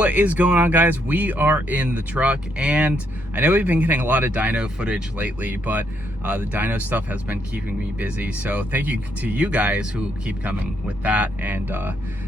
What is going on, guys? We are in the truck, and I know we've been getting a lot of dyno footage lately, but the dyno stuff has been keeping me busy. So thank you to you guys who keep coming with that, and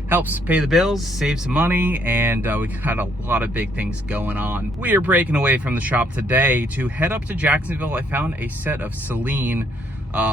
helps pay the bills, save some money, and we got a lot of big things going on. We are breaking away from the shop today to head up to Jacksonville. I found a set of Saleen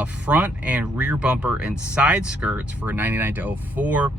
front and rear bumper and side skirts for $99 to $04.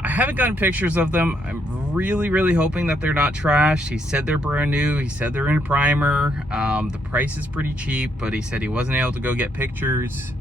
I haven't gotten pictures of them. I'm really hoping that they're not trashed. He said they're brand new. He said they're in primer. The price is pretty cheap, but he said he wasn't able to go get pictures.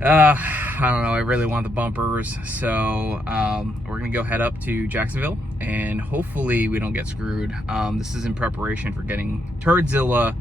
I don't know. I really want the bumpers. So we're going to go head up to Jacksonville, and hopefully we don't get screwed. This is in preparation for getting Turdzilla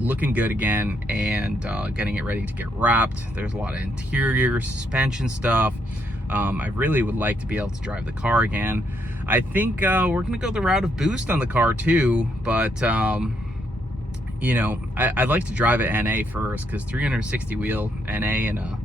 looking good again, and getting it ready to get wrapped. There's a lot of interior suspension stuff. I really would like to be able to drive the car again. I think we're gonna go the route of boost on the car too, but you know, I'd like to drive it NA first, because 360 wheel NA in a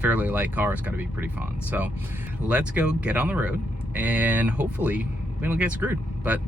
fairly light car is gotta be pretty fun. So let's go get on the road, and hopefully we don't get screwed, but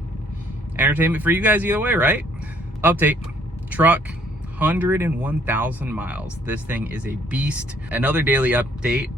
entertainment for you guys either way, right? Update: truck, 101,000 miles. This thing is a beast. Another daily update,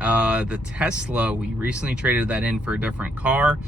the Tesla, we recently traded that in for a different car.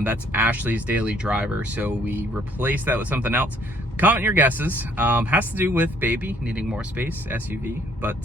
That's Ashley's daily driver, so we replaced that with something else. Comment your guesses. Has to do with baby needing more space, SUV, but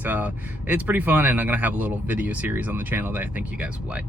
it's pretty fun, and I'm gonna have a little video series on the channel that I think you guys will like.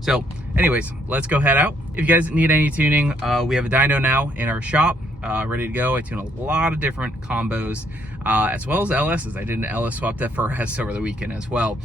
So anyways, let's go head out. If you guys need any tuning, we have a dyno now in our shop, ready to go. I tune a lot of different combos, as well as LSs. I did an LS swap FRS over the weekend as well.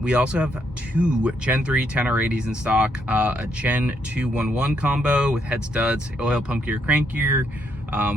We also have two Gen 3 10R80s in stock, a Gen 211 combo with head studs, oil pump gear, crank gear.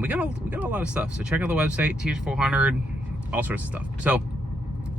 We got a lot of stuff, so check out the website, TH400, all sorts of stuff. So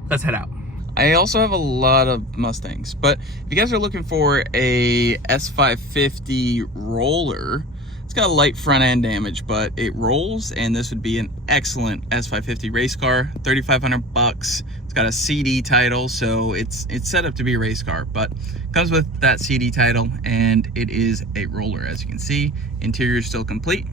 let's head out. I also have a lot of Mustangs, but if you guys are looking for a S550 roller, it's got a light front end damage, but it rolls, and this would be an excellent S550 race car. 3,500 bucks. It's got a CD title, so it's set up to be a race car, but comes with that CD title, and it is a roller, as you can see. Interior is still complete.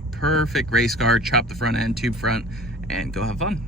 Perfect race car. Chop the front end, tube front, and go have fun.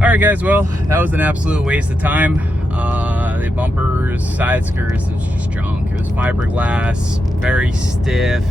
Alright guys, well, that was an absolute waste of time. The bumpers, side skirts, it was just junk. It was fiberglass, very stiff.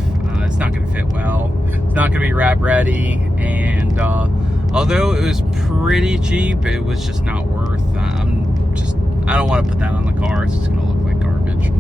It's not going to fit well. It's not going to be wrap ready, and although it was pretty cheap, it was just not worth. I don't want to put that on the car. It's just going to look like garbage.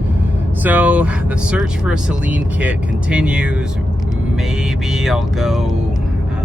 So the search for a Saleen kit continues. Maybe I'll go,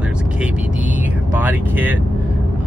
there's a KBD body kit.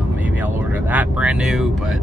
Maybe I'll order that brand new, but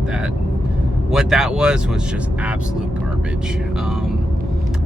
what that was just absolute garbage.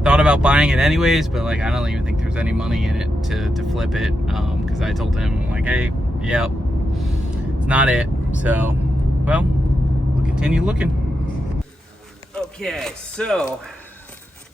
Thought about buying it anyways, but like I don't even think there's any money in it to flip it, because I told him like, hey, yep, it's not it. So well, we'll continue looking. Okay, so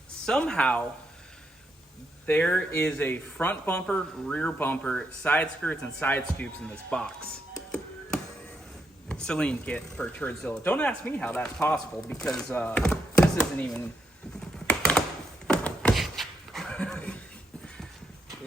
somehow there is a front bumper, rear bumper, side skirts, and side scoops in this box. Saleen kit for Turdzilla. Don't ask me how that's possible, because this isn't even...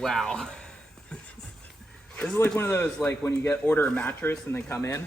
Wow. This is like one of those, like when you order a mattress and they come in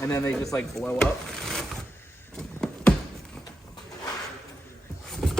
and then they just like blow up.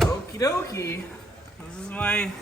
Okie dokie. This is my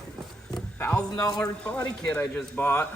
$1,000 body kit I just bought.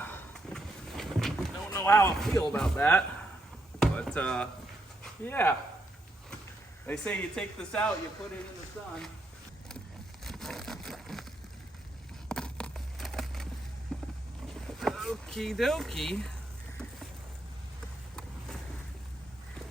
Don't know how I feel about that. But yeah, they say you take this out, you put it in the sun. Okie dokie.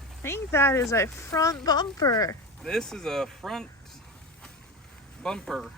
I think that is a front bumper. This is a front bumper.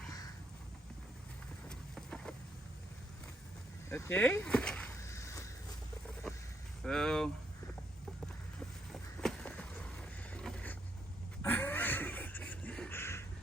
Okay. So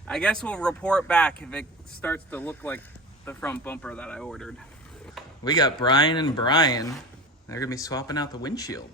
I guess we'll report back if it starts to look like the front bumper that I ordered. We got Brian and Brian. They're gonna be swapping out the windshield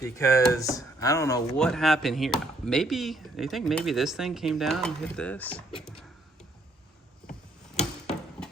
because I don't know what happened here. Maybe, you think maybe this thing came down and hit this?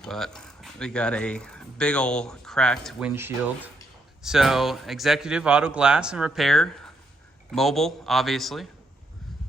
But we got a big old cracked windshield. So Executive Auto Glass and Repair, mobile, obviously.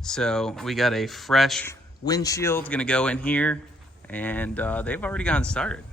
So we got a fresh windshield gonna go in here, and they've already gotten started.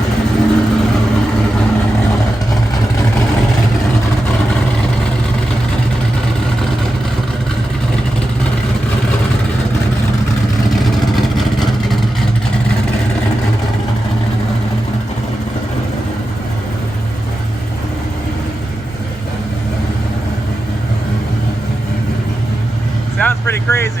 Sounds pretty crazy.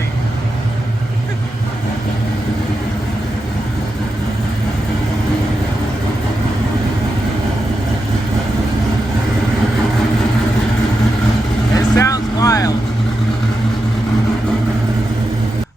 It sounds wild.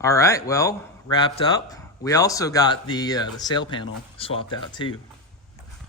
All right, well, wrapped up. We also got the sail panel swapped out too.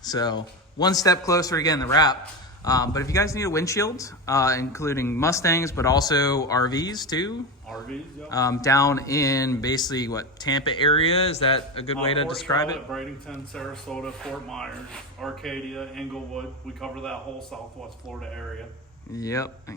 So one step closer again to wrap. But if you guys need a windshield, including Mustangs, but also RVs too. RVs, yeah. Down in basically what, Tampa area? Is that a good way to describe it? Bradenton, Sarasota, Fort Myers, Arcadia, Englewood. We cover that whole Southwest Florida area. Yep.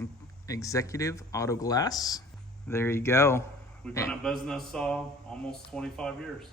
Executive Auto Glass. There you go. We've been in business almost 25 years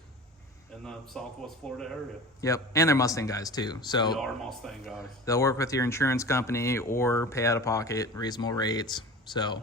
in the Southwest Florida area. Yep, and they're Mustang guys too. So We are Mustang guys. they'll work with your insurance company or pay out of pocket, reasonable rates. So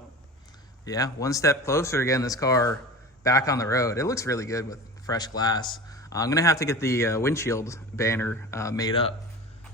yeah, one step closer again, this car back on the road. It looks really good with fresh glass. I'm gonna have to get the windshield banner made up,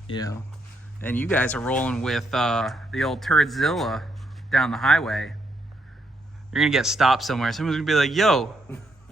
you know. And you guys are rolling with the old Turdzilla down the highway. You're gonna get stopped somewhere. Someone's gonna be like, yo,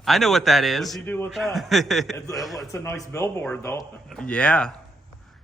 I know what that is. What'd you do with that? It's a nice billboard though. Yeah.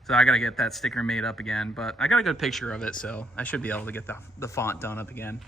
So I gotta get that sticker made up again, but I got a good picture of it, so I should be able to get the font done up again.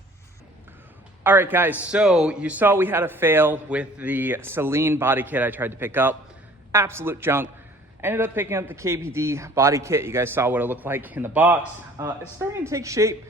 All right, guys, so you saw we had a fail with the Saleen body kit I tried to pick up. Absolute junk. Ended up picking up the KBD body kit. You guys saw what it looked like in the box. It's starting to take shape.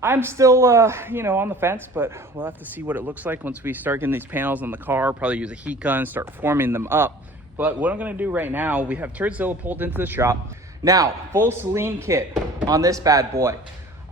I'm still, you know, on the fence, but we'll have to see what it looks like once we start getting these panels on the car. Probably use a heat gun, start forming them up. But what I'm gonna do right now, we have Turdzilla pulled into the shop. Now, full Saleen kit on this bad boy.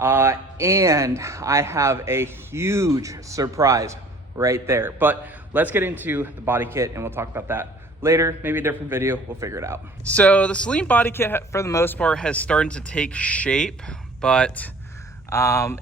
And I have a huge surprise right there. But let's get into the body kit and we'll talk about that later. Maybe a different video, we'll figure it out. So the Saleen body kit, for the most part, has started to take shape, but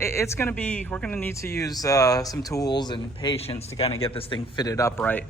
it's gonna be, we're gonna need to use some tools and patience to kind of get this thing fitted up right.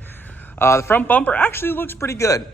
The front bumper actually looks pretty good.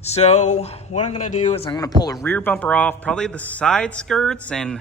So what I'm gonna do is I'm gonna pull the rear bumper off, probably the side skirts, and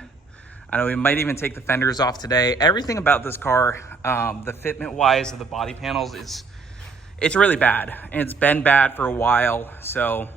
I know we might even take the fenders off today. Everything about this car, the fitment wise of the body panels, it's really bad. And it's been bad for a while. So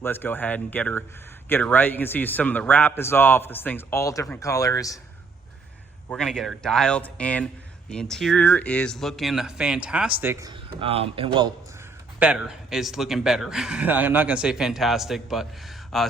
let's go ahead and get her right. You can see some of the wrap is off. This thing's all different colors. We're gonna get her dialed in. The interior is looking fantastic. And well, better, it's looking better. I'm not gonna say fantastic, but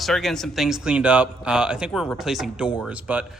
started getting some things cleaned up. I think we're replacing doors, but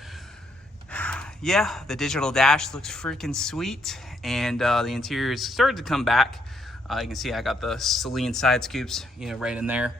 yeah, the digital dash looks freaking sweet, and the interior is started to come back. You can see I got the Saleen side scoops, you know, right in there.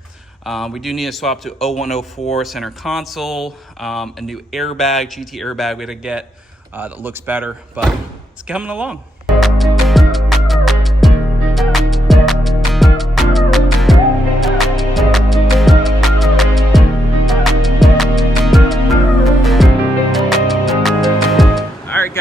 We do need to swap to 0104 center console, a new airbag, GT airbag we had to get that looks better, but it's coming along.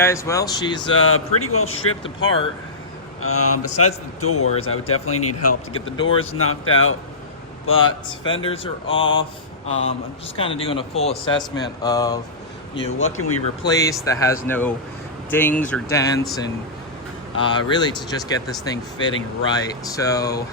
guys, well, she's pretty well stripped apart. Besides the doors, I would definitely need help to get the doors knocked out, but fenders are off. I'm just kind of doing a full assessment of, what can we replace that has no dings or dents, and really to just get this thing fitting right. So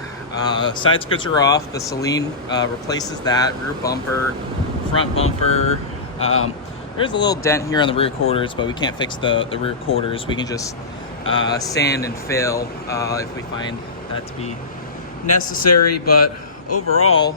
side skirts are off. The Saleen replaces that. Rear bumper, front bumper. There's a little dent here on the rear quarters, but we can't fix the rear quarters. We can just sand and fill if we find that to be necessary. But overall,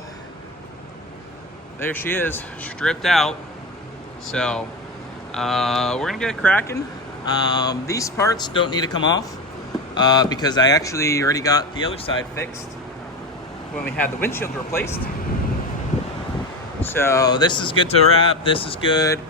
there she is, stripped out. So we're gonna get cracking. These parts don't need to come off because I actually already got the other side fixed when we had the windshield replaced. So this is good to wrap. This is good.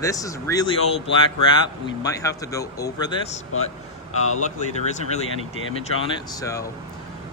This is really old black wrap. We might have to go over this, but luckily there isn't really any damage on it, so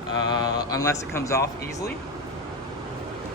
unless it comes off easily.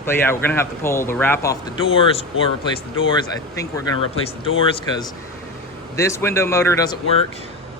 But yeah, we're gonna have to pull the wrap off the doors or replace the doors. I think we're gonna replace the doors because this window motor doesn't work,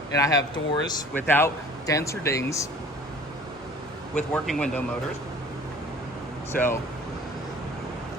and I have doors without dents or dings with working window motors. So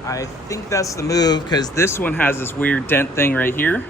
I think that's the move, because this one has this weird dent thing right here.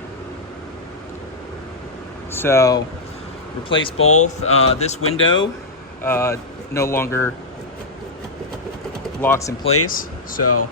So replace both. This window no longer locks in place. So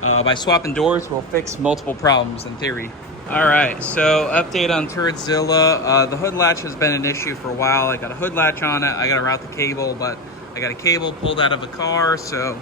by swapping doors, we'll fix multiple problems in theory. All right, so update on Turdzilla. The hood latch has been an issue for a while. I got a hood latch on it. I got to route the cable, but I got a cable pulled out of a car, so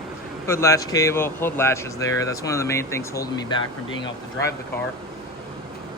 hood latch cable, hood latch is there. That's one of the main things holding me back from being able to drive the car.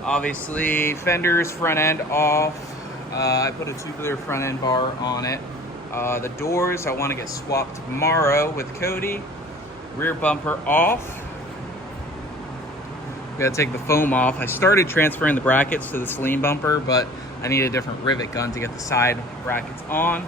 Obviously, fenders, front end off. I put a tubular front end bar on it. The doors I want to get swapped tomorrow with Cody. Rear bumper off. We gotta take the foam off. I started transferring the brackets to the Saleen bumper, but I need a different rivet gun to get the side brackets on.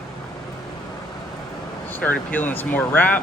Started peeling some more wrap.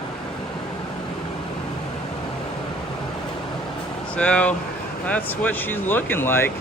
So that's what she's looking like.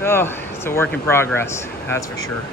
Oh, it's a work in progress, that's for sure.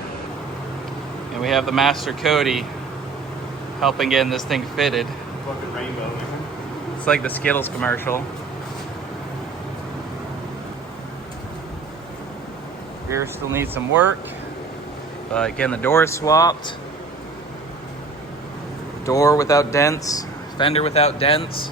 And we have the master Cody helping getting this thing fitted. Fucking rainbow. It's like the Skittles commercial. Rear still needs some work, but again, the door is swapped. Door without dents, fender without dents.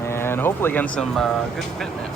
And hopefully getting some good fitment.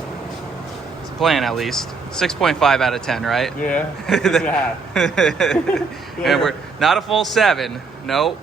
It's a plan, at least. 6.5 out of 10, right? Yeah. 6.5. And we're not a full 7. Nope.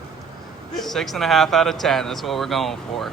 6.5 out of 10. That's what we're going for.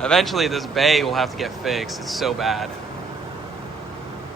Eventually, this bay will have to get fixed. It's so bad.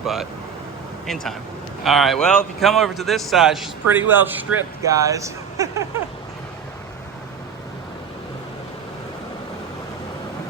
But in time. All right. Well, if you come over to this side, she's pretty well stripped, guys.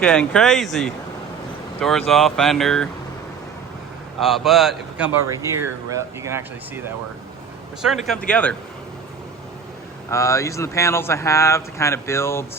Getting crazy. Doors off, fender. But if we come over here, well, you can actually see that we're starting to come together. Using the panels I have to kind of build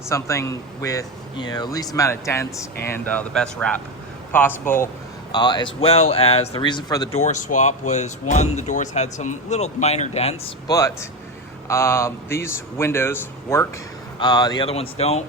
something with least amount of dents and the best wrap possible, as well as the reason for the door swap was, one, the doors had some little minor dents, but these windows work, the other ones don't.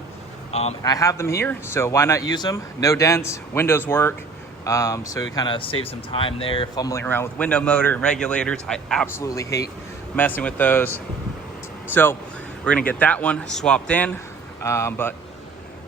I have them here, so why not use them? No dents, windows work. So we kind of save some time there, fumbling around with window motor and regulators. I absolutely hate messing with those. So we're gonna get that one swapped in, but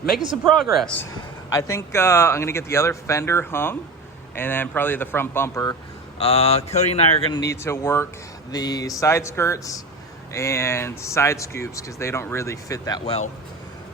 making some progress. I think I'm gonna get the other fender hung, and then probably the front bumper. Cody and I are gonna need to work the side skirts and side scoops because they don't really fit that well.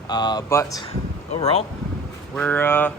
But overall, we're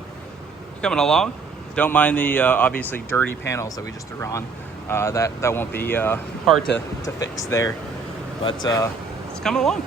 coming along. Don't mind the obviously dirty panels that we just threw on. That won't be hard to fix there, but it's coming along.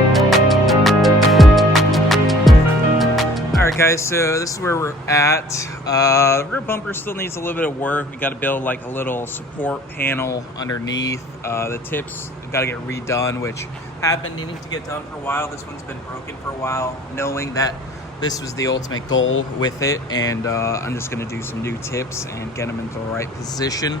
All right, guys. guys, so this is where we're at. The rear bumper still needs a little bit of work. We got to build like a little support panel underneath. The tips got to get redone, which have been needing to get done for a while. This one's been broken for a while, knowing that this was the ultimate goal with it. And I'm just going to do some new tips and get them into the right position.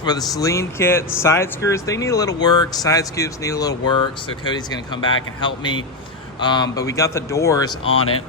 For the Saleen kit, side skirts, they need a little work. Side scoops need a little work, so Cody's going to come back and help me. But we got the doors on it.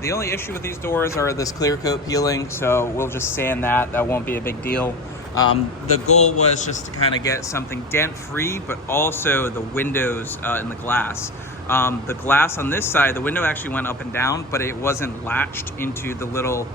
The only issue with these doors are this clear coat peeling, so we'll just sand that. That won't be a big deal. The goal was just to kind of get something dent-free, but also the windows in the glass. The glass on this side, the window actually went up and down, but it wasn't latched into the little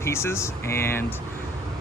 pieces. And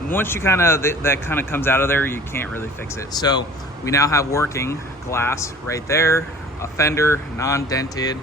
once you that kind of comes out of there, you can't really fix it. So we now have working glass right there. A fender, non-dented.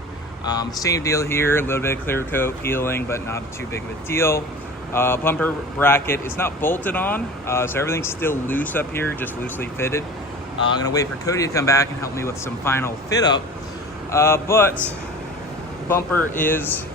Same deal here, a little bit of clear coat peeling, but not too big of a deal. Bumper bracket is not bolted on, so everything's still loose up here, just loosely fitted. I'm gonna wait for Cody to come back and help me with some final fit up. But bumper is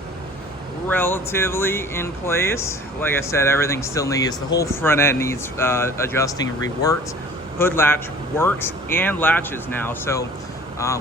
relatively in place. Like I said, everything still needs, the whole front end needs adjusting and reworked. Hood latch works and latches now, so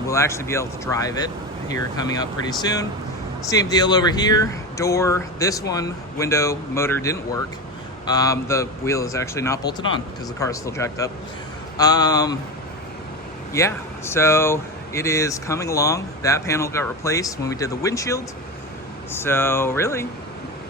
we'll actually be able to drive it here coming up pretty soon. Same deal over here. Door, this one, window, motor didn't work. The wheel is actually not bolted on because the car is still jacked up. Yeah, so it is coming along. That panel got replaced when we did the windshield. So really,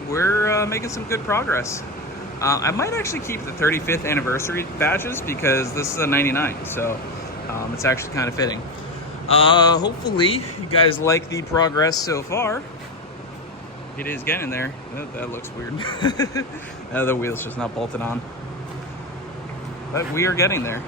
we're making some good progress. I might actually keep the 35th anniversary badges because this is a 99, so it's actually kind of fitting. Hopefully you guys like the progress so far. It is getting there. That looks weird. The wheel's just not bolted on. But we are getting there.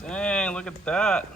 Dang, look at that.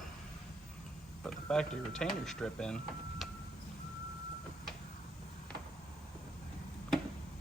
Put the factory retainer strip in.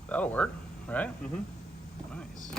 That'll work, right? Mm-hmm. Nice.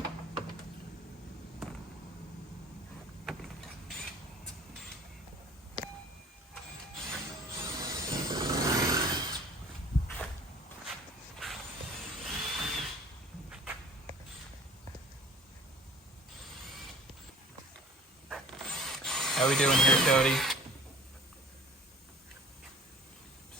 How we doing here, Cody?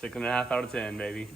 6.5 out of 10, baby.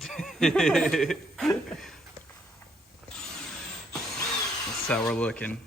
That's how we're looking.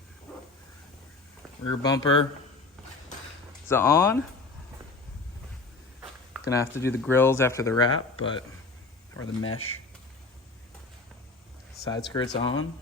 Rear bumper is on. Gonna have to do the grills after the wrap, or the mesh. Side skirts on.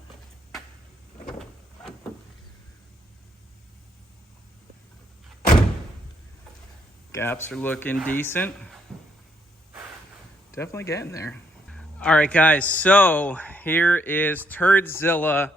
Gaps are looking decent. Definitely getting there. All right, guys, so here is Turdzilla.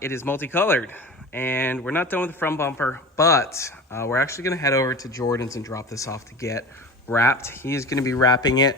It is multicolored, and we're not done with the front bumper, but we're actually gonna head over to Jordan's and drop this off to get wrapped. He's gonna be wrapping it.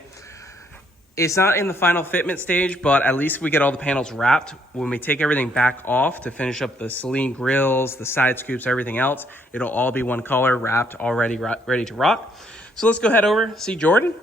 It's not in the final fitment stage, but at least we get all the panels wrapped. When we take everything back off to finish up the Saleen grills, the side scoops, everything else, it'll all be one color, wrapped, already ready to rock. So let's go head over, see Jordan.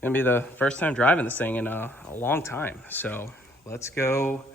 Gonna be the first time driving this thing in a long time. So let's go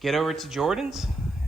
get over to Jordan's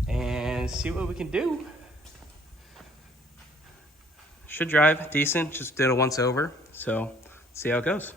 and see what we can do. Should drive decent, just did a once over. So let's see how it goes.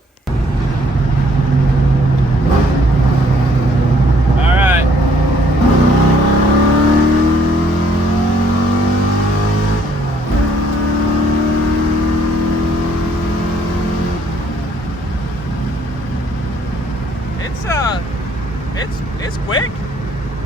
It's quick.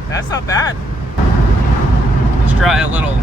That's not bad. Let's try a little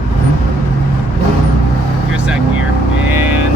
gear second gear and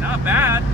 not bad.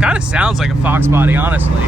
Kind of sounds like a Fox body, honestly.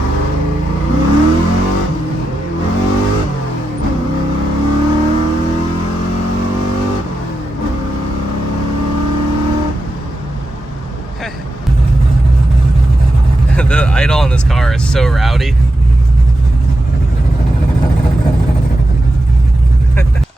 Idle in this car is so rowdy.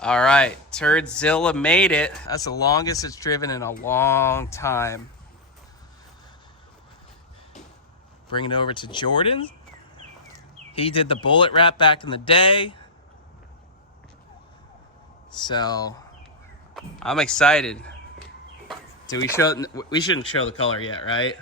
All right, Turdzilla made it. That's the longest it's driven in a long time. Bring it over to Jordan. He did the bullet wrap back in the day. So I'm excited. We shouldn't show the color yet, right?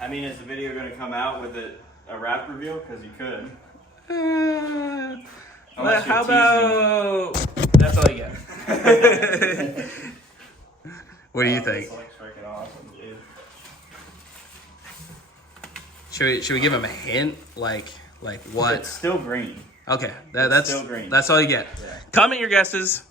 I mean, is the video going to come out with a wrap reveal? Because you could. But how about... That's all you get. What do you think? This looks freaking awesome, dude. Should we give him a hint? Like what? It's still green. Okay, that's still green. That's all you get. Yeah. Comment your guesses.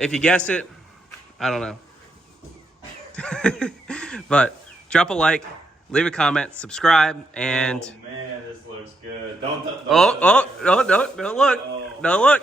If you guess it, I don't know. But drop a like, leave a comment, subscribe, and Oh man, this looks good. Don't no, look, no look.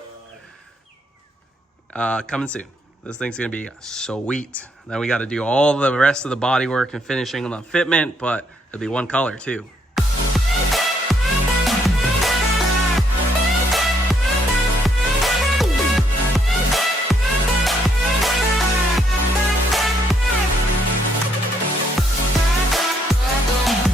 Coming soon. This thing's gonna be sweet. Then we got to do all the rest of the body work and finishing on the fitment, but it'll be one color too.